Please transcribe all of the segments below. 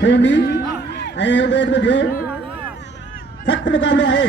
खोनी आणि उमेद मध्ये सक्त मुकाबला आहे.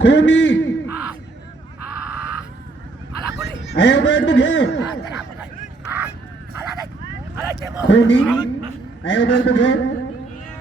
खोनी आणि उमेद मध्ये खोनी आणि उमेद मध्ये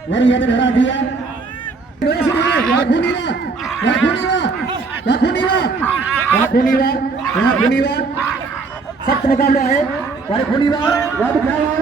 वर याने धरा दिया. सख्त मुकाबला आहे. वारे खुनीवा वाद खेळावा.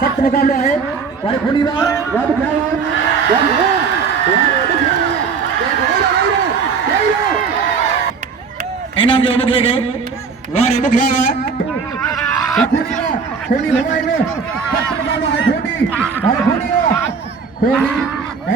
सख्त मुकाबला आहे. वारे खुनीवा वाद खेळावा. इनाम जो मुख लेके वारे मुख खेळावा. खोनी भवाई सख्त मुकाबला है. खोनी वारे खुनीवा खोनी है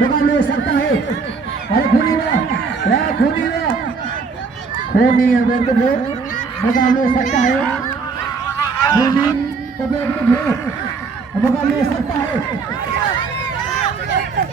मुकाबले हो सकता है. अरे खूनी अगर तो मुकाबले हो सकता है. खूनी मुकाबले हो सकता है.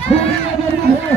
खूनी अगर खूनी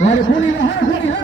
वाले खूनी है.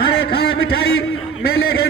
अरे खा मिठाई मेले के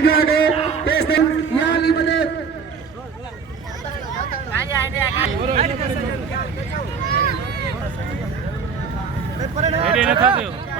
Ini